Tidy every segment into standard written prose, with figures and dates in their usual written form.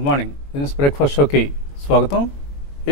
Good morning business breakfast షోకి స్వాగతం.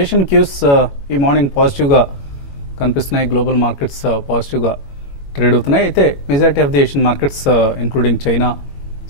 Asian cues ఈ మార్నింగ్ పాజిటివ్గా కనిపిస్తున్నాయి. గ్లోబల్ మార్కెట్స్ పాజిటివ్గా ట్రేడ్ అవుతున్నాయి. అయితే majority of the Asian markets including China,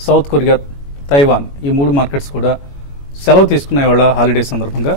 south Korea, Taiwan ఈ మూడు మార్కెట్స్ కూడా సెలవు తీసుకునే వాళ్ళ హాలిడే సందర్భంగా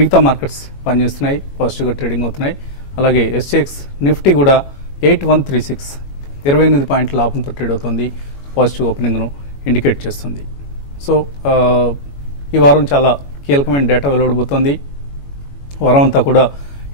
మిగతా మార్కెట్స్ పనిచేస్తున్నాయి, పాజిటివ్గా ట్రేడింగ్ అవుతున్నాయి. అలాగే SGX నిఫ్టీ కూడా 8136 28 పాయింట్ల లాభంతో ట్రేడ్ అవుతుంది. పాజిటివ్ ఓపెనింగ్ను ఇండికేట్ చేస్తుంది. సో ఈ వారం చాలా కీలకమైన డేటా వెలువడబోతోంది. వారం అంతా కూడా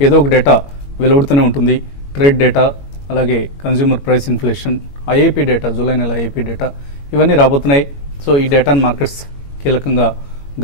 ఏదో ఒక డేటా వెలువడుతూనే ఉంటుంది. ట్రేడ్ డేటా, అలాగే consumer price inflation, IIP data, July నెల IIP డేటా ఇవన్నీ రాబోతున్నాయి. సో ఈ డేటాను మార్కెట్స్ కీలకంగా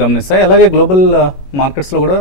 గమనిస్తాయి. అలాగే గ్లోబల్ మార్కెట్స్లో కూడా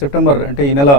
సెప్టెంబర్ అంటే ఈ నెల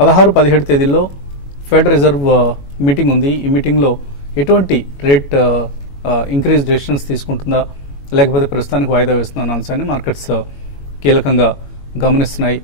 16-17 తేదీల్లో ఫెడ్ రిజర్వ్ మీటింగ్ ఉంది. ఈ మీటింగ్లో ఎటువంటి రేట్ ఇంక్రీజ్ డెసిషన్స్ తీసుకుంటుందా లేకపోతే ప్రస్తుతానికి వాయిదా వేస్తున్న అంశాన్ని మార్కెట్స్ కీలకంగా గమనిస్తున్నాయి.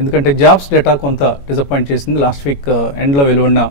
ఎందుకంటే జాబ్స్ డేటా కొంత డిసప్పాయింట్ చేసింది. లాస్ట్ వీక్ ఎండ్లో వెలువడిన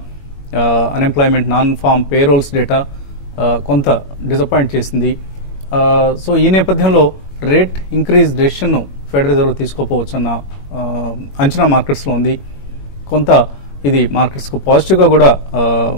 unemployment non farm payrolls data కొంత డిసప్పాయింట్ చేసింది. సో ఈ నేపథ్యంలో rate increase decision fed reserve తీసుకోపోవచ్చు అన్న అంచనా మార్కెట్స్లో ఉంది. కొంత ఇది మార్కెట్స్కు పాజిటివ్గా కూడా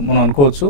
మనం అనుకోవచ్చు.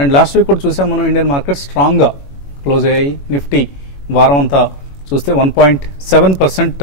అండ్ లాస్ట్ వీక్ కూడా చూసాం మనం, ఇండియన్ మార్కెట్స్ స్ట్రాంగ్గా క్లోజ్ అయ్యాయి. నిఫ్టీ వారం అంతా చూస్తే 1.7%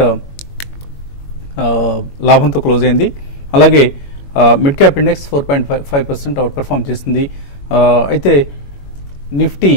లాభంతో క్లోజ్ అయింది. అలాగే mid cap index 4.5% out perform చేసింది. అయితే నిఫ్టీ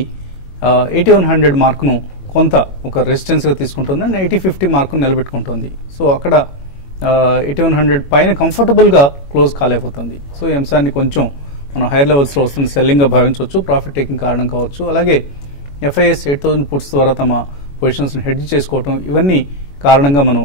8100 మార్కును కొంత ఒక రెసిస్టెన్స్గా తీసుకుంటుంది అండ్ 8050 మార్కును నిలబెట్టుకుంటుంది. సో అక్కడ 8100 పైన కంఫర్టబుల్గా క్లోజ్ కాలేకపోతుంది. సో ఈ అంశాన్ని కొంచెం మనం హైయర్ లెవెల్స్లో వస్తున్న సెల్లింగ్గా భావించవచ్చు, ప్రాఫిట్ టేకింగ్ కారణం కావచ్చు. అలాగే FIS 8000 పుట్స్ ద్వారా తమ పొజిషన్స్ని హెడ్జ్ చేసుకోవటం ఇవన్నీ కారణంగా మనం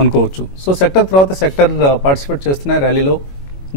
అనుకోవచ్చు. సో సెక్టర్ తర్వాత సెక్టర్ పార్టిసిపేట్ చేస్తున్నాయి ర్యాలీలో.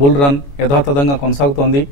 బుల్ రన్ యథాతథంగా కొనసాగుతోంది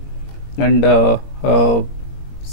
అండ్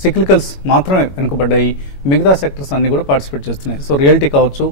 సిక్లికల్స్ మాత్రమే వెనుకబడ్డాయి. మిగతా సెక్టర్స్ అన్ని కూడా పార్టిసిపేట్ చేస్తున్నాయి. సో రియల్టీ కావచ్చు,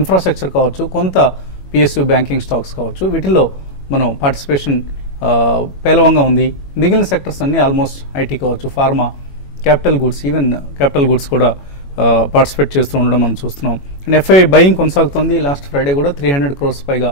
ఇన్ఫ్రాస్ట్రక్చర్ కావచ్చు, కొంత PSU బ్యాంకింగ్ స్టాక్స్ కావచ్చు, వీటిలో మనం పార్టిసిపేషన్ పేలవంగా ఉంది. మిగిలిన సెక్టర్స్ అన్ని ఆల్మోస్ట్ IT కావచ్చు, pharma, capital goods, even capital goods కూడా పార్టిసిపేట్ చేస్తూ ఉండడం మనం చూస్తున్నాం. అండ్ FI బయింగ్ కొనసాగుతోంది. లాస్ట్ ఫ్రైడే కూడా 300 crores పైగా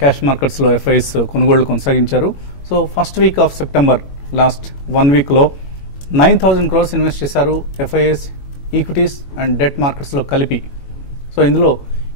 క్యాష్ మార్కెట్స్లో FIs కొనుగోళ్లు కొనసాగించారు. So first week off September last 1 వీక్లో 9000 crores ఇన్వెస్ట్ చేశారు FIs ఈక్విటీస్ అండ్ డెట్ మార్కెట్స్లో కలిపి. సో ఇందులో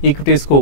ఈక్విటీస్కు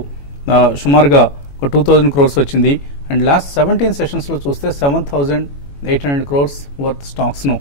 సుమారుగా ఒక 2000 crores వచ్చింది. అండ్ లాస్ట్ 17 సెషన్స్లో చూస్తే 7800 crores వర్త్ స్టాక్స్ను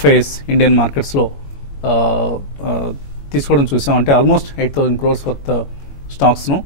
FIs ఇండియన్ మార్కెట్స్లో తీసుకోవడం చూసాం. అంటే ఆల్మోస్ట్ 8000 crores వర్త్ స్టాక్స్ను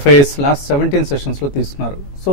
FIs లాస్ట్ 17 సెషన్స్లో తీసుకున్నారు. సో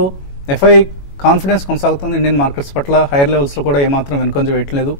FI కాన్ఫిడెన్స్ కొనసాగుతుంది ఇండియన్ మార్కెట్స్ పట్ల. హైయర్ లెవెల్స్లో కూడా ఏమాత్రం వెనుకంజ వేయట్లేదు.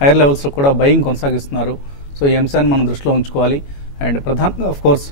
హైయర్ లెవెల్స్లో కూడా బయింగ్ కొనసాగిస్తున్నారు. సో ఈ అంశాన్ని మనం దృష్టిలో ఉంచుకోవాలి. అండ్ ప్రధానంగా of course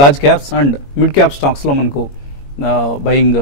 large caps and mid cap స్టాక్స్లో మనకు బయింగ్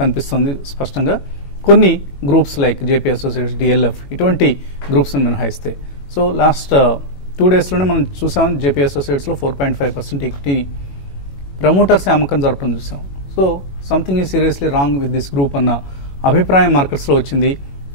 కనిపిస్తుంది స్పష్టంగా. కొన్ని groups like JP Associates, DLF ఇటువంటి గ్రూప్స్ మినహాయిస్తే. సో లాస్ట్ 2 డేస్లోనే మనం చూసాం JP Associatesలో 4.5% ఈక్విటీ ప్రమోటర్స్ అమ్మకం జరపడం చూసాం. So something is seriously wrong with this group అన్న అభిప్రాయం మార్కెట్స్లో వచ్చింది.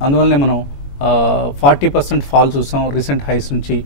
అందువల్లనే మనం 40% ఫాల్ చూసాం రీసెంట్ హైస్ నుంచి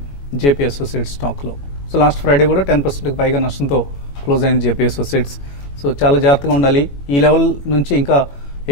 JP Associates స్టాక్లో. సో లాస్ట్ ఫ్రైడే కూడా 10% పైగా నష్టంతో క్లోజ్ అయింది JP Associates. సో చాలా జాగ్రత్తగా ఉండాలి. ఈ లెవెల్ నుంచి ఇంకా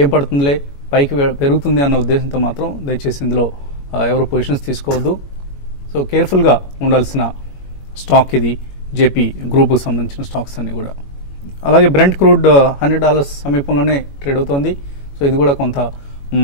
ఏం పడుతుందిలే, పైకి పెరుగుతుంది అన్న ఉద్దేశంతో మాత్రం దయచేసి ఇందులో ఎవరు పొజిషన్స్ తీసుకోవద్దు. సో కేర్ఫుల్గా ఉండాల్సిన స్టాక్ ఇది, JP గ్రూప్కు సంబంధించిన స్టాక్స్ అన్ని కూడా. అలాగే బ్రెంట్ క్రూడ్ $100 సమీపంలోనే ట్రేడ్ అవుతోంది. సో ఇది కూడా కొంత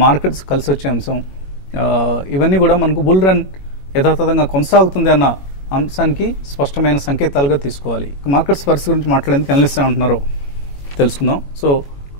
మార్కెట్స్ కలిసి వచ్చే అంశం. ఇవన్నీ కూడా మనకు బుల్ రన్ యథాతథంగా కొనసాగుతుంది అన్న అంశానికి స్పష్టమైన సంకేతాలుగా తీసుకోవాలి. మార్కెట్స్ పరిస్థితి గురించి మాట్లాడేందుకు అనలిస్ట్ ఏమంటున్నారో తెలుసుకుందాం. సో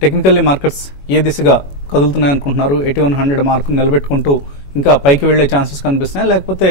టెక్నికల్లీ మార్కెట్స్ ఏ దిశగా కదులుతున్నాయి అనుకుంటున్నారు? 8100 మార్కును నిలబెట్టుకుంటూ ఇంకా పైకి వెళ్లే ఛాన్సెస్ కనిపిస్తున్నాయి, లేకపోతే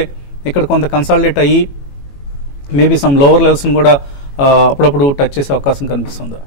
ఇక్కడ కొంత కన్సాలిడేట్ అయ్యి మేబీ సమ్ లోవర్ లెవెల్స్ కూడా అప్పుడప్పుడు టచ్ చేసే అవకాశం కనిపిస్తుందా?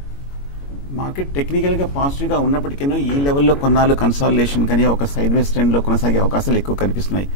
మార్కెట్ టెక్నికల్ గా పాజిటివ్ గా ఉన్నప్పటికీ ఈ లెవెల్లో కొన్నాళ్ళు కన్సాలిడేషన్ కానీ ఒక సైడ్ వేస్ ట్రెండ్ లో కొనసాగే అవకాశాలు ఎక్కువ కనిపిస్తున్నాయి.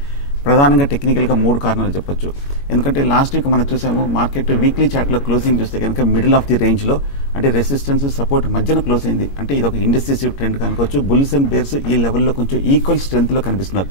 ప్రధానంగా టెక్నికల్ గా 3 కారణాలు చెప్పొచ్చు. ఎందుకంటే లాస్ట్ వీక్ మనం చూసాము మార్కెట్ వీక్లీ చార్ట్ లో క్లోజింగ్ చూస్తే కనుక మిడిల్ ఆఫ్ ది రేంజ్ లో, అంటే రెసిస్టెన్స్ సపోర్ట్ మధ్యన క్లోజ్ అయింది. అంటే ఇది ఒక ఇండెసిసివ్ ట్రెండ్ కనుకోవచ్చు. బుల్స్ అండ్ బేర్స్ ఈ లెవెల్లో కొంచెం ఈక్వల్ స్ట్రెంత్ లో కనిపిస్తున్నారు.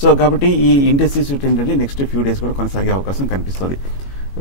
సో కాబట్టి ఈ ఇండెసిసివ్ ట్రెండ్ అనేది నెక్స్ట్ ఫ్యూ డేస్ కూడా కొనసాగే అవకాశం కనిపిస్తుంది.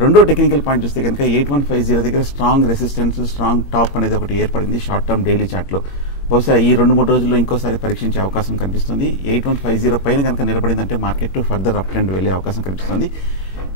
రెండో టెక్నికల్ పాయింట్ చూస్తే కనుక 8150 దగ్గర స్ట్రాంగ్ రెసిస్టెన్స్, స్ట్రాంగ్ టాప్ అనేది ఒకటి ఏర్పడింది షార్ట్ టర్మ్ డైలీ చార్ట్ లో. బహుశా ఈ 2-3 రోజుల్లో ఇంకోసారి పరీక్షించే అవకాశం కనిపిస్తుంది. 8150 పైన కనుక నిలబడిందంటే మార్కెట్ ఫర్దర్ అప్ ట్రెండ్ వెళ్ళే అవకాశం కనిపిస్తుంది.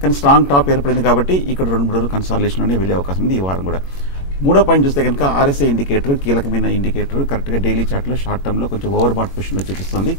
కానీ స్ట్రాంగ్ టాప్ ఏర్పడింది కాబట్టి ఇక్కడ 2-3 రోజులు కన్సాలిడేషన్ లోనే వెళ్ళే అవకాశం ఉంది ఈ వారం కూడా. మూడో పాయింట్ చూస్తే కనుక RSI ఇండికేటర్ కీలకమైన ఇండికేటర్ కరెక్ట్ గా డైలీ చార్ట్ లో షార్ట్ టర్మ్ లో కొంచెం ఓవర్ బాట్ పొజిషన్ లో చూపిస్తుంది.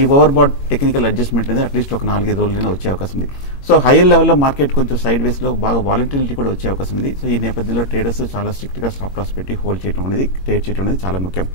ఈ ఓవర్ బాట్ టెక్నికల్ అడ్జస్ట్మెంట్ అనేది అట్లీస్ట్ ఒక 4-5 రోజులైనా వచ్చే అవకాశం ఉంది. సో హైయర్ లెవెల్లో మార్కెట్ కొంచెం సైడ్ వేస్ లో బాగా వాలటిలిటీ కూడా వచ్చే అవకాశం ఉంది. సో ఈ నేపథ్యంలో ట్రేడర్స్ చాలా స్ట్రిక్ట్ గా స్టాప్ లాస్ పెట్టి హోల్డ్ చేయడం అనేది, ట్రేడ్ చేయడం అనేది చాలా ముఖ్యం.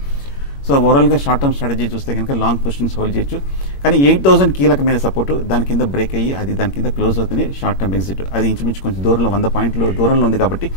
సో ఓవరాల్ గా షార్ట్ టర్మ్ స్ట్రాటజీ చూస్తే కనుక లాంగ్ పొజిషన్స్ హోల్డ్ చేయొచ్చు. కానీ 8000 కీలకమైన సపోర్ట్, దాని కింద బ్రేక్ అయ్యి అది దాని కింద క్లోజ్ అవుతుంది షార్ట్ టర్మ్ ఎగ్జిట్. అది ఇంచుమించు కొంచెం దూరంలో 100 పాయింట్లు దూరంలో ఉంది కాబట్టి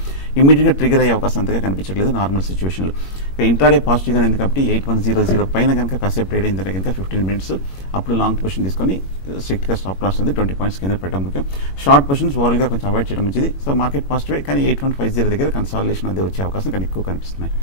ఇమీడియట్ గా ట్రిగర్ అయ్యే అవకాశం అంతగా కనిపించట్లేదు నార్మల్ సిచ్యువేషన్ లో. ఇంట్రాడే పాజిటివ్ గా ఉంది కాబట్టి 8100 పైన కనుక కాసేపు ట్రేడ్ అయిన తర్వాత కనుక 15 మినిట్స్ అప్పుడు లాంగ్ పొజిషన్ తీసుకొని స్ట్రిక్ట్ గా స్టాప్ లాస్ ఉంది 20 పాయింట్స్ కింద పెట్టడం ముఖ్యం. షార్ట్ పొజిషన్స్ ఓవరాల్ గా కొంచెం అవాయిడ్ చేయడం మంచిది. సో మార్కెట్ పాజిటివ్ కానీ 8150 దగ్గర కన్సాలిడేషన్ అది వచ్చే అవకాశం కానీ ఎక్కువ కనిపిస్తున్నాయి.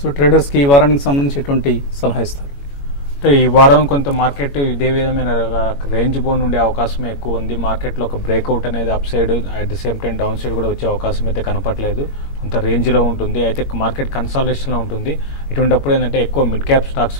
సో ట్రేడర్స్ కి ఈ వారానికి సంబంధించి ఎటువంటి సలహా ఇస్తారు? అంటే ఈ వారం కొంత మార్కెట్ ఇదే విధమైన రేంజ్ బౌండ్ ఉండే అవకాశం ఎక్కువ ఉంది. మార్కెట్ లో ఒక బ్రేక్అవుట్ అనేది up side at the same time down side కూడా వచ్చే అవకాశం అయితే కనపడలేదు. కొంత రేంజ్ లో ఉంటుంది. అయితే మార్కెట్ కన్సాలిడేషన్ లో ఉంటుంది. ఇటువంటిప్పుడు ఏంటంటే ఎక్కువ మిడ్ క్యాప్ స్టాక్స్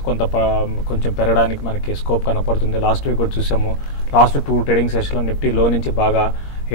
కొంచెం పెరగడానికి మనకి స్కోప్ కనపడుతుంది. లాస్ట్ వీక్ కూడా చూసాము. లాస్ట్ 2 ట్రేడింగ్ సెషన్ లో నిఫ్టీ లో నుంచి బాగా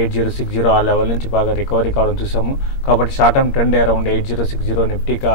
8060 ఆ లెవెల్ నుంచి బాగా రికవరీ కావడం చూసాము. కాబట్టి షార్ట్ టర్మ్ ట్రెండ్ అరౌండ్ 8060 నిఫ్టీకి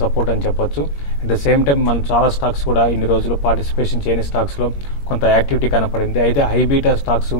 సపోర్ట్ అని చెప్పొచ్చు. అట్ ద సేమ్ టైం మనం చాలా స్టాక్స్ కూడా ఇన్ని రోజులు పార్టిసిపేషన్ చేయని స్టాక్స్ లో కొంత యాక్టివిటీ కనపడింది. అయితే high beta stocks,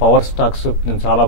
power stocks చాలా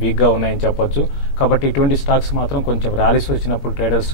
వీక్ గా ఉన్నాయని చెప్పొచ్చు. కాబట్టి ఇటువంటి స్టాక్స్ మాత్రం కొంచెం ర్యాలీస్ వచ్చినప్పుడు ట్రేడర్స్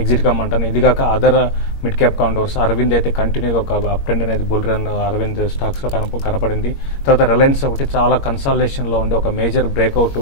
ఎగ్జిట్ కామంటారు. ఇదిగాక other mid cap counters Arvind అయితే కంటిన్యూగా ఒక అప్ ట్రెండ్ అనేది బుల్ రన్ అరవింద్ స్టాక్స్ లో కనపడింది. తర్వాత రిలయన్స్ ఒకటి చాలా కన్సాలిడేషన్ లో ఉండి ఒక మేజర్ బ్రేక్అవుట్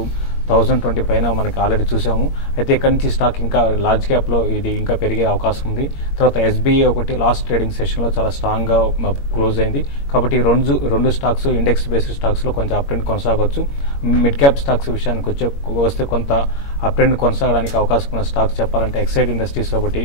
1020 పైన మనకి ఆల్రెడీ చూసాము. అయితే ఇక్కడి నుంచి స్టాక్ ఇంకా లార్జ్ క్యాప్ లో ఇది ఇంకా పెరిగే అవకాశం ఉంది. తర్వాత SBI ఒకటి లాస్ట్ ట్రేడింగ్ సెషన్ లో చాలా స్ట్రాంగ్ గా క్లోజ్ అయింది. కాబట్టి రెండు స్టాక్స్ ఇండెక్స్ బేస్డ్ స్టాక్స్ లో కొంచెం అప్ ట్రెండ్ కొనసాగవచ్చు. మిడ్ క్యాప్ స్టాక్స్ విషయానికి వస్తే కొంత అప్ ట్రెండ్ కొనసాగడానికి అవకాశం ఉన్న స్టాక్స్ చెప్పాలంటే ఎక్సైడ్ ఇండస్ట్రీస్ ఒకటి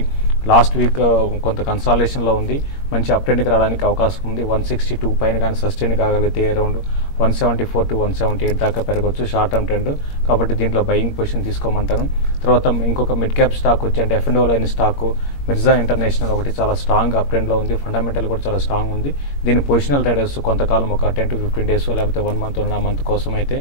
లాస్ట్ వీక్ కొంత కన్సాలిడేషన్ లో ఉంది. మంచి అప్ ట్రెండ్ రావడానికి అవకాశం ఉంది. 162 పైన కానీ సస్టైన్ కాగలిగితే అరౌండ్ 174 to 178 దాకా పెరగవచ్చు షార్ట్ టర్మ్ ట్రెండ్. కాబట్టి దీంట్లో బయింగ్ పొజిషన్ తీసుకోమంటాను. తర్వాత ఇంకొక మిడ్ క్యాప్ స్టాక్ వచ్చి అంటే F&O లేని స్టాక్ మిర్జా ఇంటర్నేషనల్ ఒకటి చాలా స్ట్రాంగ్ అప్ ట్రెండ్ లో ఉంది. ఫండమెంటల్ కూడా చాలా స్ట్రాంగ్ ఉంది. దీని పొజిషనల్ ట్రేడర్స్ కొంతకాలం ఒక 10 to 15 డేస్ లేకపోతే 1 month 1 month కోసం అయితే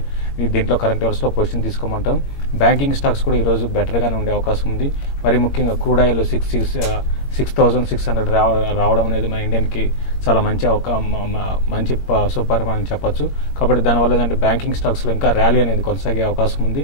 దీంట్లో కరెంట్ అవర్స్ లో పొజిషన్ తీసుకోమంటాం. బ్యాంకింగ్ స్టాక్స్ కూడా ఈ రోజు బెటర్ గానే ఉండే అవకాశం ఉంది. మరి ముఖ్యంగా క్రూడ్ ఆయిల్ 6600 రావడం అనేది మన ఇండియన్ కి చాలా మంచి సూపర్ అని చెప్పొచ్చు. కాబట్టి దానివల్ల ఏంటంటే బ్యాంకింగ్ స్టాక్స్ లో ఇంకా ర్యాలీ అనేది కొనసాగే అవకాశం ఉంది.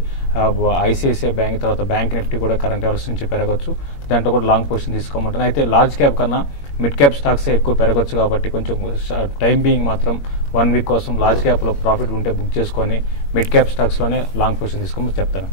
ICICI బ్యాంక్ తర్వాత బ్యాంక్ నిఫ్టీ కూడా కరెంట్ అవర్స్ నుంచి పెరగవచ్చు. దాంట్లో కూడా లాంగ్ పొజిషన్ తీసుకోమంటారు. అయితే లార్జ్ క్యాప్ కన్నా మిడ్ క్యాప్ స్టాక్స్ ఎక్కువ పెరగవచ్చు. కాబట్టి కొంచెం టైం బీయింగ్ మాత్రం 1 week కోసం లార్జ్ క్యాప్ లో ప్రాఫిట్ ఉంటే బుక్ చేసుకొని మిడ్ క్యాప్ స్టాక్స్ లోనే లాంగ్ పొజిషన్ తీసుకోమని చెప్తాను.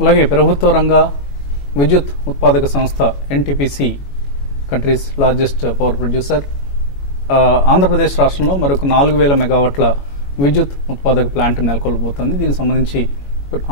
అలాగే ప్రభుత్వ రంగ విద్యుత్ ఉత్పాదక సంస్థ NTPC countries largest power producer Andhra Pradesh రాష్ట్రంలో మరొక 4000 మెగావాట్ల విద్యుత్ ఉత్పాదక ప్లాంట్ నెలకొల్పబోతోంది. దీనికి సంబంధించి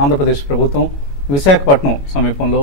ఆంధ్రప్రదేశ్ ప్రభుత్వం విశాఖపట్నం సమీపంలో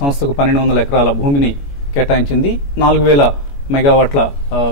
సంస్థకు 1200 ఎకరాల భూమిని కేటాయించింది. 4000 మెగావాట్ల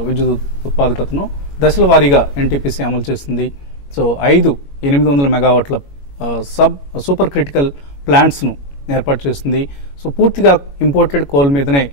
విద్యుత్ ఉత్పాదకతను దశల వారీగా NTPC అమలు చేస్తుంది. సో 5 800 మెగావాట్ల సూపర్ క్రిటికల్ ప్లాంట్స్ ను ఏర్పాటు చేస్తుంది. సో పూర్తిగా ఇంపోర్టెడ్ కోల్ మీదనే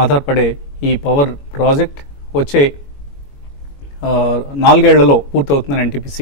ఆధారపడే ఈ పవర్ ప్రాజెక్ట్ వచ్చే 4 ఏళ్లలో పూర్తవుతుందని NTPC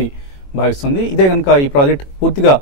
భావిస్తుంది. ఇదే కనుక ఈ ప్రాజెక్ట్ పూర్తిగా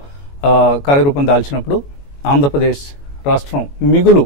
కార్యరూపం దాల్చినప్పుడు ఆంధ్రప్రదేశ్ రాష్ట్రం మిగులు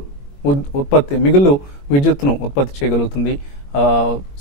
విద్యుత్తును ఉత్పత్తి చేయగలుగుతుంది.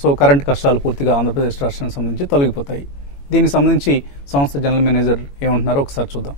సో కరెంట్ కష్టాలు పూర్తిగా ఆంధ్రప్రదేశ్ రాష్ట్రానికి సంబంధించి తొలగిపోతాయి. దీనికి సంబంధించి సంస్థ జనరల్ మేనేజర్ ఏమంటున్నారో ఒకసారి చూద్దాం.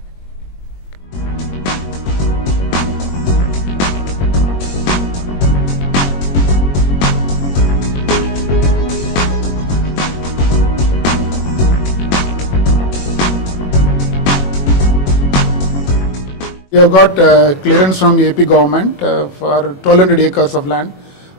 We have got clearance from AP government for 1200 acres of land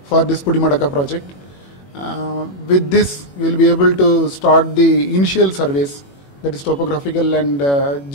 for this Pudimadaka project. With this, we will be able to start the initial surveys, that is topographical and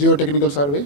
geotechnical survey.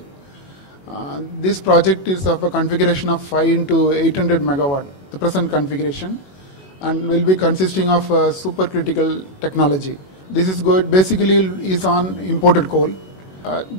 This project is of a configuration of 5 into 800 megawatt, the present configuration, and will be consisting of supercritical technology, This is good. Basically, is on imported coal.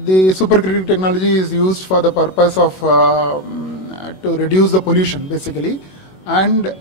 The supercritical technology is used for the purpose of to reduce the pollution, basically, and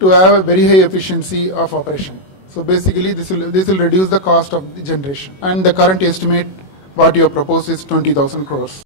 to have a very high efficiency of operation. So basically, this will reduce the cost of the generation. And the current estimate what you have proposed is 20,000 crores.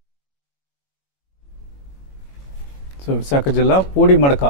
So Visakha జిల్లా పూడిమడక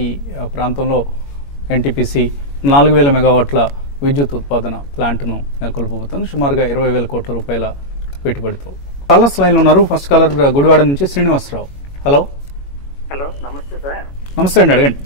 ఈ ప్రాంతంలో NTPC 4,000 మెగావాట్ల విద్యుత్ ఉత్పాదన ప్లాంట్ను నెలకొల్పబోతుంది. సుమారుగా 20,000 కోట్ల రూపాయల పెట్టుబడితో. కాలర్స్ లైన్ ఉన్నారు. ఫస్ట్ కాలర్ గుడివాడ నుంచి శ్రీనివాసరావు. హలో. హలో, నమస్తే సార్. నమస్తే అండి, అడగండి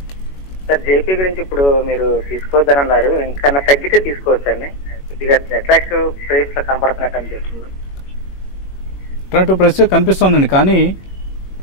సార్. జేపీ గురించి ఇప్పుడు మీరు తీసుకోవద్దన్నారు, ఇంకా తగ్గితే తీసుకోవచ్చండి. కొద్దిగా అట్రాక్టివ్ ప్రైస్ లో కనబడుతున్నట్టు అనిపిస్తుంది. అట్రాక్టివ్ ప్రైస్ కనిపిస్తోందండి, కానీ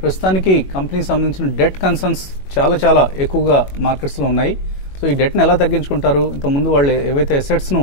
ప్రస్తుతానికి కంపెనీకి సంబంధించిన డెట్ కన్సర్న్స్ చాలా ఎక్కువగా మార్కెట్స్ లో ఉన్నాయి. సో ఈ డెట్ ని ఎలా తగ్గించుకుంటారు? ఇంతకుముందు వాళ్ళు ఏవైతే అసెట్స్ ను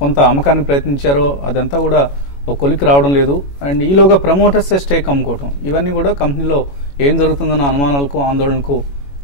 కొంత అమ్మకానికి ప్రయత్నించారో అదంతా కూడా ఒక కొలికి రావడం లేదు. అండ్ ఈలోగా ప్రమోటర్స్ స్టేక్ అమ్ముకోవడం, ఇవన్నీ కూడా కంపెనీలో ఏం జరుగుతుందన్న అనుమానాలకు ఆందోళనకు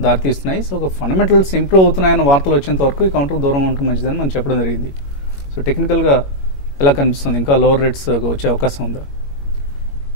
దారితీస్తున్నాయి. సో ఒక ఫండమెంటల్స్ ఇంప్రూవ్ అవుతున్నాయన్న వార్తలు వచ్చేంత వరకు ఈ కౌంటర్ దూరంగా ఉంటుంది మంచిదని మనం చెప్పడం జరిగింది. సో టెక్నికల్ గా ఎలా కనిపిస్తుంది? ఇంకా లోవర్ రేట్స్ వచ్చే అవకాశం ఉందా?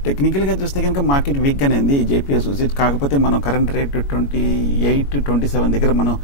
టెక్నికల్ గా చూస్తే కనుక మార్కెట్ వీక్ గానే ఉంది ఈ జేపీఎస్ సూసిట్. కాకపోతే మనం కరెంట్ రేట్ 28-27 దగ్గర మనం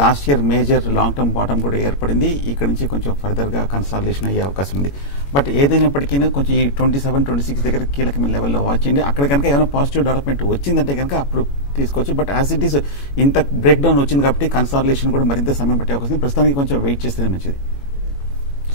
last year major long term bottom కూడా ఏర్పడింది. ఇక్కడ నుంచి కొంచెం ఫర్దర్ గా కన్సాలిడేషన్ అయ్యే అవకాశం ఉంది. బట్ ఏదైనప్పటికీ కొంచెం ఈ 27-26 దగ్గర కీలకమైన లెవెల్లో వాచ్ చేయండి. అక్కడ కనుక ఏమైనా పాజిటివ్ డెవలప్మెంట్ వచ్చిందంటే కనుక అప్పుడు తీసుకోవచ్చు. బట్ యాజ్ ఇట్ ఈస్ ఇంత బ్రేక్ డౌన్ వచ్చింది కాబట్టి కన్సాలిడేషన్ కూడా మరింత సమయం పట్టే అవకాశం. ప్రస్తుతానికి కొంచెం వెయిట్ చేస్తే మంచిది.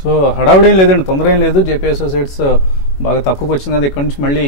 సో హడావుడేం లేదండి, తొందర ఏం లేదు. జేపీ అసోసియేట్స్ బాగా తక్కువకి వచ్చింది, అది ఇక్కడ నుంచి మళ్ళీ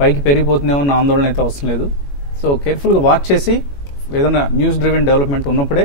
పైకి పెరిగిపోతుందేమో అన్న ఆందోళన అయితే అవసరం లేదు. సో కేర్ఫుల్ గా వాచ్ చేసి ఏదైనా న్యూస్ డ్రివెన్ డెవలప్మెంట్ ఉన్నప్పుడే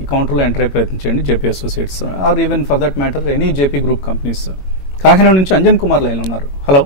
ఈ కౌంటర్లో ఎంటర్ అయ్యే ప్రయత్నించండి JP associates or even for that matter any JP group companies. Kakinada నుంచి అంజన్ కుమార్ లైన్ ఉన్నారు. హలో.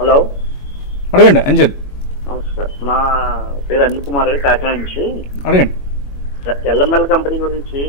హలో, అడగండి అంజన్. నమస్కారం. నా పేరు అంజన్ కుమార్, కాకినాడ నుంచి. అడగండి. ఎల్ఎంఎల్ కంపెనీ గురించి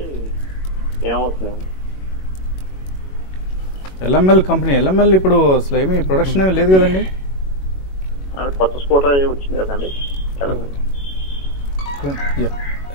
ఏమవుతుంది? ఎల్ఎంఎల్ కంపెనీ, ఎల్ఎంఎల్ ఇప్పుడు అసలు ఏమి ప్రొడక్షన్ ఏమి లేదు కదండి. కొత్త స్కూటర్ వచ్చింది కదండి.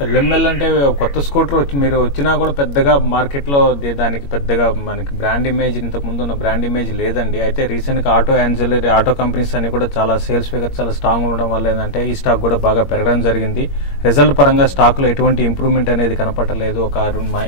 ఎల్ఎంఎల్ అంటే కొత్త స్కూటర్ వచ్చి మీరు వచ్చినా కూడా పెద్దగా మార్కెట్ లో దానికి పెద్దగా మనకి బ్రాండ్ ఇమేజ్ ఇంతకు ముందు ఉన్న బ్రాండ్ ఇమేజ్ లేదండి. అయితే రీసెంట్ గా ఆటో యాన్సిలరీ ఆటో కంపెనీస్ అని కూడా చాలా సేల్స్ ఫిగర్ చాలా స్ట్రాంగ్ ఉండడం వల్ల ఏంటంటే ఈ స్టాక్ కూడా బాగా పెరగడం జరిగింది. రిజల్ట్ పరంగా స్టాక్ లో ఎటువంటి ఇంప్రూవ్మెంట్ అనేది కనపడలేదు.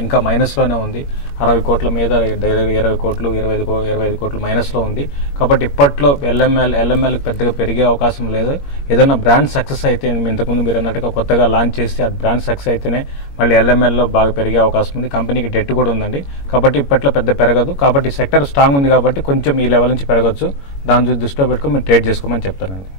ఇంకా మైనస్ లోనే ఉంది. 60 కోట్ల మీద 20 కోట్లు 25 కోట్లు మైనస్ లో ఉంది. కాబట్టి ఇప్పట్లో ఎల్ఎంఎల్ పెద్దగా పెరిగే అవకాశం లేదు. ఏదైనా బ్రాండ్ సక్సెస్ అయితే ఇంతకుముందు మీరు అన్నట్టుగా కొత్తగా లాంచ్ చేస్తే అది బ్రాండ్ సక్సెస్ అయితేనే మళ్ళీ ఎల్ఎంఎల్ లో బాగా పెరిగే అవకాశం ఉంది. కంపెనీకి డెట్ కూడా ఉందండి, కాబట్టి ఇప్పట్లో పెద్ద పెరగదు. కాబట్టి సెక్టర్ స్ట్రాంగ్ ఉంది కాబట్టి కొంచెం ఈ లెవెల్ నుంచి పెరగచ్చు. దాని దృష్టిలో పెట్టుకుని మీరు ట్రేడ్ చేసుకోమని చెప్తానండి.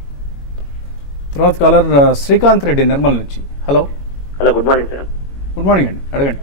తర్వాత కాలర్ శ్రీకాంత్ రెడ్డి నిర్మల్ నుంచి. Hello. Hello, good morning sir. Good morning అండి, అడగండి.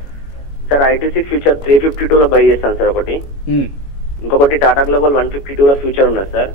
సార్, ఐటీసీ ఫ్యూచర్ 352 లో బై చేశాను సార్ ఒకటి. ఇంకొకటి టాటా గ్లోబల్ 152 లో ఫ్యూచర్ ఉన్నది సార్.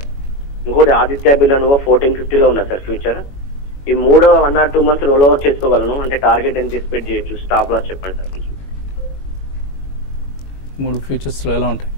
ఇంకోటి ఆదిత్య బిర్లా 1450 లో ఉన్నది సార్ ఫ్యూచర్. ఈ 1 or 2 months రోల్ ఓవర్ చేసుకోగలను అంటే టార్గెట్ ఎంత ఎక్స్పెక్ట్ చేయొచ్చు? స్టాప్ లాస్ చెప్పండి సార్. 3 ఫ్యూచర్స్ లో ఎలా ఉంటాయి?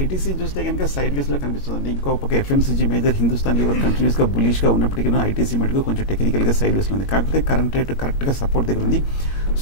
ఐటీసీ చూస్తే కనుక సైడ్ వేస్ లో కనిపిస్తుంది. ఇంకొక FMCG major Hindustan Lever continuous గా బులిష్ గా ఉన్నప్పటికీ ఐటీసీ మటుకు కొంచెం టెక్నికల్ గా సైడ్ వేస్ లో ఉంది. కాకపోతే కరెంట్ రేట్ కరెక్ట్ గా సపోర్ట్ దగ్గర ఉంది.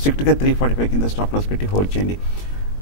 స్ట్రిక్ట్ గా 345 కింద స్టాప్ లాస్ పెట్టి హోల్డ్ చేయండి.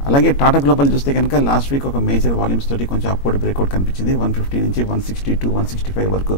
అలాగే టాటా గ్లోబల్ చూస్తే కనుక లాస్ట్ వీక్ ఒక మేజర్ వాల్యూమ్స్ తోటి కొంచెం అప్వర్డ్ బ్రేక్అవుట్ కనిపించింది 150 నుంచి 162-165 వరకు.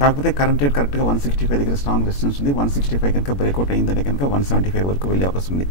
కాకపోతే కరెంట్ రేట్ కరెక్ట్ గా 165 దగ్గర స్ట్రాంగ్ రెసిస్టెన్స్ ఉంది. 165 కనుక బ్రేక్అవుట్ అయిందని కనుక 175 వరకు వెళ్ళే అవకాశం ఉంది.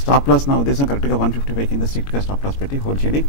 స్టాప్ లాస్ నా ఉద్దేశం కరెక్ట్ గా 155 కింద స్ట్రిక్ట్ గా స్టాప్ లాస్ పెట్టి హోల్డ్ చేయండి.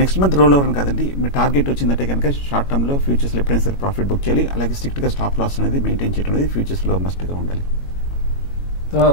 నెక్స్ట్ మంత్ రోల్ ఓవర్ కాదండి, మీ టార్గెట్ వచ్చిందంటే కనుక షార్ట్ టర్మ్ లో ఫ్యూచర్స్ లో ఎప్పుడైనా సరే ప్రాఫిట్ బుక్ చేయాలి. అలాగే స్ట్రిక్ట్ గా స్టాప్ లాస్ అనేది మెయింటైన్ చేయడం అనేది ఫ్యూచర్స్ లో మస్ట్ గా ఉండాలి.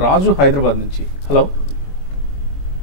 రాజు హైదరాబాద్ నుంచి. హలో.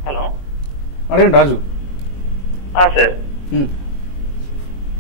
హలో, అడగండి రాజు. సార్.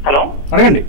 హలో, అడగండి.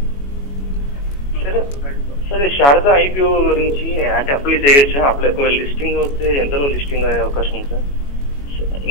సార్, శారదా ఐపీఓ గురించి అంటే అప్లై చేయొచ్చు? అప్లై లిస్టింగ్ వస్తే ఎంతలో లిస్టింగ్ అయ్యే అవకాశం ఉంది సార్?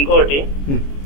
ఇంకోటి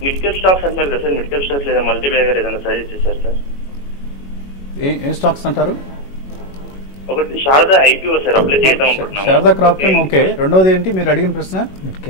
మిడ్ క్యాప్ స్టాక్స్ అంటారు కదా సార్, మిడ్ క్యాప్ స్టాక్స్ లేదా మల్టీబ్యాగర్ ఏదైనా సజెస్ట్ చేశారు సార్? ఏ స్టాక్స్ అంటారు? ఒకటి శారదా ఐపీఓ సార్, అప్లై చేద్దాం అనుకుంటున్నాం. Sharada crop time okay. రెండోది ఏంటి మీరు అడిగిన ప్రశ్న? మిడ్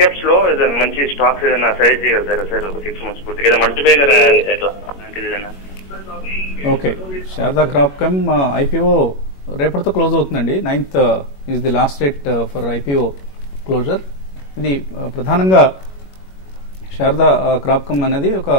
క్యాప్స్ లో ఏదైనా మంచి స్టాక్స్ ఏదైనా సజెస్ట్ చేయగలుగుతారా సార్? 6 months పూర్తి ఏదైనా మల్టీబ్యాగర్ ఏదైనా? Okay, Sharda Cropchem IPO రేపటితో క్లోజ్ అవుతుందండి. 9th is the last date for IPO closure. ఇది ప్రధానంగా శారదా క్రాప్కమ్ అనేది ఒక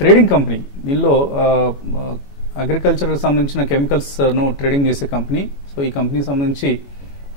ట్రేడింగ్ కంపెనీ. దీనిలో అగ్రికల్చర్ సంబంధించిన కెమికల్స్ ను ట్రేడింగ్ చేసే కంపెనీ. సో ఈ కంపెనీకి సంబంధించి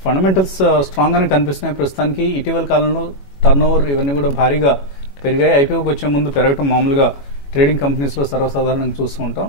ఫండమెంటల్స్ స్ట్రాంగ్ గానే కనిపిస్తున్నాయి ప్రస్తుతానికి. ఇటీవల కాలంలో టర్న్ ఓవర్ ఇవన్నీ కూడా భారీగా పెరిగాయి. ఐపీఓకి వచ్చే ముందు పెరగటం మామూలుగా ట్రేడింగ్ కంపెనీస్ లో సర్వసాధారణంగా చూస్తూ ఉంటాం.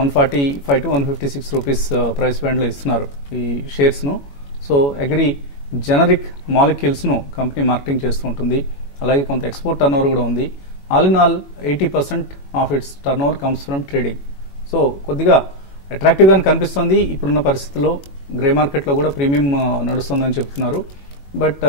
145 to 156 రూపీస్ ప్రైస్ బ్యాండ్ లో ఇస్తున్నారు ఈ షేర్స్ ను. సో అగ్రి జనరిక్ మాలిక్యూల్స్ ను కంపెనీ మార్కెటింగ్ చేస్తూ ఉంటుంది. అలాగే కొంత ఎక్స్పోర్ట్ టర్న్ ఓవర్ కూడా ఉంది. All in all 80% of it's turn over comes from trading. So కొద్దిగా అట్రాక్టివ్ గా కనిపిస్తుంది. ఇప్పుడున్న పరిస్థితుల్లో గ్రే మార్కెట్ లో కూడా ప్రీమియం నడుస్తుందని చెప్తున్నారు. బట్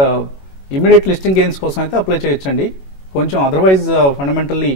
ఇమీడియట్ లిస్టింగ్ గెయిన్స్ కోసం అయితే అప్లై చేయొచ్చండి. కొంచెం అదర్వైజ్ ఫండమెంటల్లీ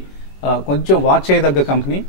కొంచెం వాచ్ చేయదగ్గ కంపెనీ.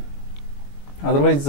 అదర్వైజ్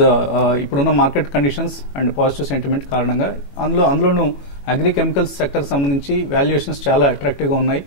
ఇప్పుడున్న market conditions and positive sentiment కారణంగా అందులోనూ అగ్రి కెమికల్స్ సెక్టర్ సంబంధించి వాల్యుయేషన్స్ చాలా అట్రాక్టివ్ గా ఉన్నాయి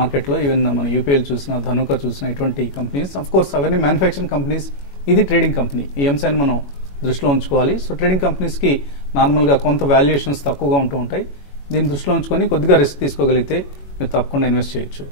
మార్కెట్ లో. ఈవెన్ మనం యూపీఎల్ చూసిన, ధనుక చూసిన ఇటువంటి కంపెనీస్, అఫ్ కోర్స్ అవన్నీ మ్యానుఫ్యాక్చరింగ్ కంపెనీస్, ఇది ట్రేడింగ్ కంపెనీ. ఈ అంశాన్ని మనం దృష్టిలో ఉంచుకోవాలి. సో ట్రేడింగ్ కంపెనీస్ కి నార్మల్ గా కొంత వాల్యుయేషన్స్ తక్కువగా ఉంటూ ఉంటాయి. దీన్ని దృష్టిలో ఉంచుకొని కొద్దిగా రిస్క్ తీసుకోగలిగితే మీరు తప్పకుండా ఇన్వెస్ట్ చేయొచ్చు.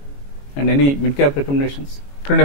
And any mid cap recommendations?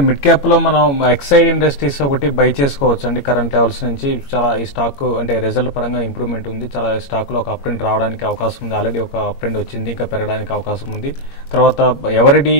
Mid cap లో మనం ఎక్సైడ్ ఇండస్ట్రీస్ ఒకటి బై చేసుకోవచ్చు అండి. కరెంట్ లెవెల్స్ నుంచి చాలా ఈ స్టాక్ అంటే రిజల్ట్ పరంగా ఇంప్రూవ్మెంట్ ఉంది. చాలా స్టాక్ లో ఒక అప్ ట్రెండ్ రావడానికి అవకాశం ఉంది. ఆల్రెడీ ఒక అప్ ట్రెండ్ వచ్చింది, ఇంకా పెరగడానికి అవకాశం ఉంది. తర్వాత ఎవరిడి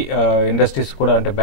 ఇండస్ట్రీస్ కూడా అంటే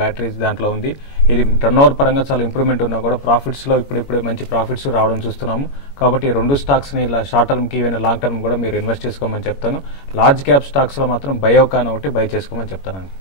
బ్యాటరీస్ దాంట్లో ఉంది. ఇది టర్న్ ఓవర్ పరంగా చాలా ఇంప్రూవ్మెంట్ ఉన్నా కూడా ప్రాఫిట్స్ లో ఇప్పుడే మంచి ప్రాఫిట్స్ రావడం చూస్తున్నాము. కాబట్టి రెండు స్టాక్స్ ని ఇలా షార్ట్ టర్మ్ కి ఈవెన్ లాంగ్ టర్మ్ కూడా మీరు ఇన్వెస్ట్ చేసుకోమని చెప్తాను. లార్జ్ క్యాప్ స్టాక్స్ లో మాత్రం బయోకాన్ ఒకటి బై చేసుకోమని చెప్తానండి.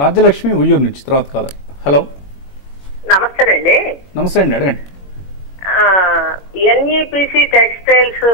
రాజ్యలక్ష్మి ఉయ్యూరు నుంచి తర్వాత కాలర్. హలో, నమస్తే అండి. నమస్తే అండి, అడగండి. ఎన్ఈపిసి టెక్స్టైల్స్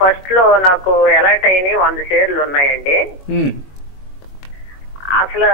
ఫస్ట్ లో నాకు ఎలర్ట్ అయినాయి 100 షేర్లు ఉన్నాయండి. అసలు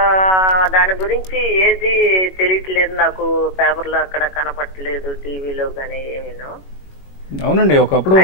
దాని గురించి ఏది తెలియట్లేదు నాకు. పేపర్లో అక్కడ కనపట్టలేదు, టీవీలో కానీ ఏమీను. అవునండి, ఒకప్పుడు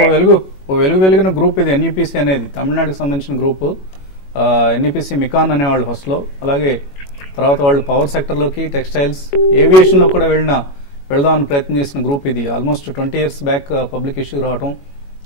వెలుగున గ్రూప్ ఇది ఎన్ఈపిసి అనేది, తమిళనాడుకి సంబంధించిన గ్రూప్. ఎన్ఈపిసి మికాన్ అనేవాళ్ళు ఫస్ట్ లో. అలాగే తర్వాత వాళ్ళు పవర్ సెక్టర్ లోకి, టెక్స్టైల్స్, ఏవియేషన్ లో కూడా వెళ్దామని ప్రయత్నం చేసిన గ్రూప్ ఇది. Almost 20 years back public issue రావడం,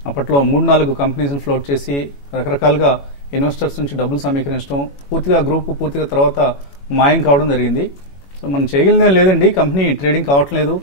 అప్పట్లో 3-4 కంపెనీస్ ఫ్లోట్ చేసి రకరకాలుగా ఇన్వెస్టర్స్ నుంచి డబ్బులు సమీకరించడం, పూర్తిగా గ్రూప్ పూర్తిగా తర్వాత మాయం కావడం జరిగింది. సో మనం చేయగలిగే లేదండి, కంపెనీ ట్రేడింగ్ కావట్లేదు,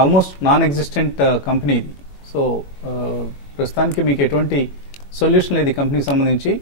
ఆల్మోస్ట్ నాన్ ఎగ్జిస్టెంట్ కంపెనీ ఇది. సో ప్రస్తుతానికి మీకు ఎటువంటి సొల్యూషన్ లేదు ఈ కంపెనీకి సంబంధించి.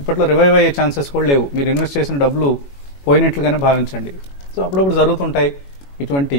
ఇప్పట్లో రివైవ్ అయ్యే ఛాన్సెస్ కూడా లేవు. మీరు ఇన్వెస్ట్ చేసిన డబ్బులు పోయినట్లుగానే భావించండి. సో అప్పుడప్పుడు జరుగుతుంటాయి ఇటువంటి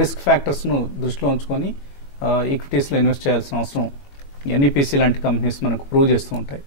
రిస్క్ ఫ్యాక్టర్స్ ను దృష్టిలో ఉంచుకొని ఈక్విటీస్ లో ఇన్వెస్ట్ చేయాల్సిన అవసరం ఎన్ఈపిసి లాంటి కంపెనీస్ మనకు ప్రూవ్ చేస్తూ ఉంటాయి.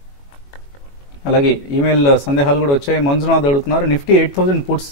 అలాగే ఈమెయిల్ సందేహాలు కూడా వచ్చాయి. మంజునాథ్ అడుగుతున్నారు, నిఫ్టీ 8000 పుట్స్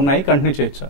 ఉన్నాయి, కంటిన్యూ చేయొచ్చా?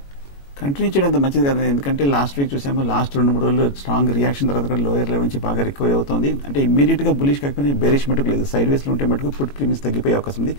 కంటిన్యూ చేయడం మంచిది కదా, ఎందుకంటే లాస్ట్ వీక్ చూసాము, లాస్ట్ 2-3 రోజులు స్ట్రాంగ్ రియాక్షన్ తర్వాత లోయర్ లెవెల్ నుంచి బాగా రికవర్ అవుతుంది. అంటే ఇమీడియట్ గా బులిష్ కాకపోతే బేరిష్ మటుకు లేదు, సైడ్ వేస్ లో ఉంటే మటుకు పుట్ ప్రీమియమ్స్ తగ్గిపోయే అవకాశం ఉంది.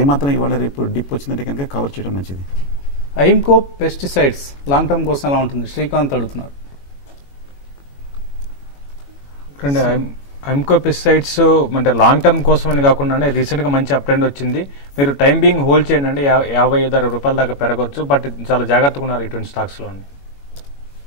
ఏమాత్రం ఇవాళ రేపు డిప్ వచ్చిందంటే కనుక కవర్ చేయడం మంచిది. ఐమ్కో పెస్టిసైడ్స్ లాంగ్ టర్మ్ కోసం ఎలా ఉంటుంది? శ్రీకాంత్ అడుగుతున్నారు. ఐమ్కో పెస్టిసైడ్స్ అంటే లాంగ్ టర్మ్ కోసం అని కాకుండా రీసెంట్ గా మంచి అప్ ట్రెండ్ వచ్చింది. మీరు టైం బీయింగ్ హోల్డ్ చేయండి అంటే 55-60 రూపాయల దాకా పెరగవచ్చు. బట్ చాలా జాగ్రత్తగా ఉన్నారు ఇటువంటి స్టాక్స్ లో.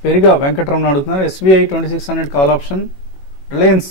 పెరిగా వెంకటరమణ అడుగుతున్నారు, SBI 2600 call option, Reliance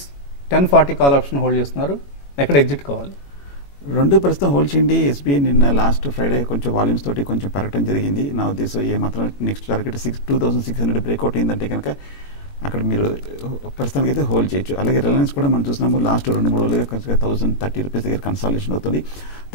1040 call option hold చేస్తున్నారు, ఎక్కడ ఎగ్జిట్ కావాలి? రెండు ప్రస్తుతం హోల్డ్ చేయండి. ఎస్బీఐ నిన్న లాస్ట్ ఫ్రైడే కొంచెం వాల్యూమ్స్ తోటి కొంచెం పెరగడం జరిగింది. నా ఉద్దేశం ఏమాత్రం నెక్స్ట్ టార్గెట్ 2600 బ్రేక్అవుట్ అయిందంటే కనుక అక్కడ మీరు ప్రస్తుతానికి అయితే హోల్డ్ చేయొచ్చు. అలాగే రిలయన్స్ కూడా మనం చూసినాము, లాస్ట్ 2-3 రోజులుగా 1030 రూపీస్ దగ్గర కన్సాలిడేషన్ అవుతుంది.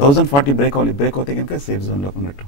1040 బ్రేక్ అవుతే కనుక సేఫ్ జోన్ లో ఉన్నట్టు.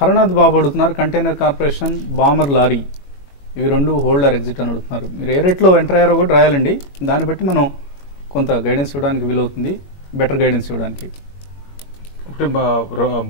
హరనాథ్ బాబు అడుగుతున్నారు, కంటైనర్ కార్పొరేషన్, బామర్ లారీ, ఇవి రెండు హోల్డ్ ఆర్ ఎగ్జిట్ అని అడుగుతున్నారు. మీరు ఏ రేట్లో ఎంటర్ అయ్యారో కూడా రాయాలండి, దాన్ని బట్టి మనం కొంత గైడెన్స్ ఇవ్వడానికి వీలవుతుంది, బెటర్ గైడెన్స్ ఇవ్వడానికి.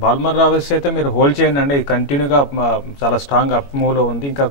బాల్మర్ రావేస్ అయితే మీరు హోల్డ్ చేయండి అండి. కంటిన్యూగా చాలా స్ట్రాంగ్ అప్ మూవ్ లో ఉంది. ఇంకా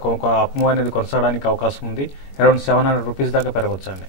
అప్ మూవ్ అనేది కొనసాగడానికి అవకాశం ఉంది. అరౌండ్ 700 రూపీస్ దాకా పెరగవచ్చు అండి.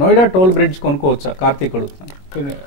నోయిడా టోల్ బ్రిడ్జ్ కొనుక్కోవచ్చా? కార్తీక్ అడుగుతున్నారు.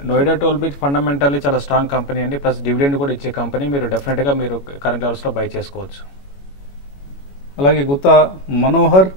నోయిడా టోల్ బ్రిడ్జ్ ఫండమెంటల్లీ చాలా స్ట్రాంగ్ కంపెనీ అండి, ప్లస్ డివిడెండ్ కూడా ఇచ్చే కంపెనీ. మీరు డెఫినెట్ గా మీరు కరెంట్ లెవెల్స్ లో బై చేసుకోవచ్చు. అలాగే గుత్తా మనోహర్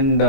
అండ్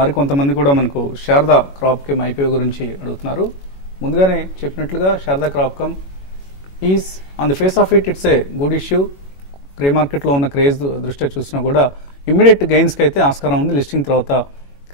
మరికొంతమంది కూడా మనకు శారదా క్రాప్కమ్ ఐపీఓ గురించి అడుగుతున్నారు. ముందుగానే చెప్పినట్లుగా Sharda Cropchem is on the face of it's a good issue. Grey market లో ఉన్న క్రేజ్ దృష్ట్యా చూసినా కూడా ఇమీడియట్ గెయిన్స్ కి అయితే ఆస్కారం ఉంది లిస్టింగ్ తర్వాత.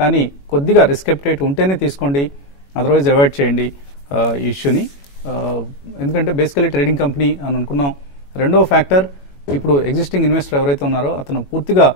కానీ కొద్దిగా రిస్క్ అప్టైట్ ఉంటేనే తీసుకోండి, అదర్వైజ్ అవాయిడ్ చేయండి ఈ ఇష్యూని. ఎందుకంటే బేసికలీ ట్రేడింగ్ కంపెనీ అని అనుకున్నాం. రెండవ ఫ్యాక్టర్, ఇప్పుడు ఎగ్జిస్టింగ్ ఇన్వెస్టర్ ఎవరైతే ఉన్నారో అతను పూర్తిగా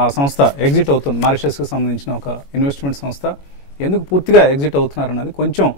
ఆ సంస్థ ఎగ్జిట్ అవుతుంది. మారిషస్ కి సంబంధించిన ఒక ఇన్వెస్ట్మెంట్ సంస్థ ఎందుకు పూర్తిగా ఎగ్జిట్ అవుతున్నారు అన్నది కొంచెం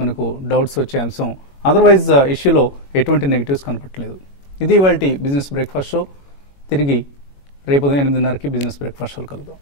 మనకు డౌట్స్ వచ్చే అంశం. అదర్వైజ్ ఇష్యూలో ఎటువంటి నెగిటివ్స్ కనపట్లేదు. ఇది ఇవాల్టి బిజినెస్ బ్రేక్ఫాస్ట్ షో. తిరిగి రేపు 8:30కి బిజినెస్ బ్రేక్ఫాస్ట్ షోలు కలుద్దాం.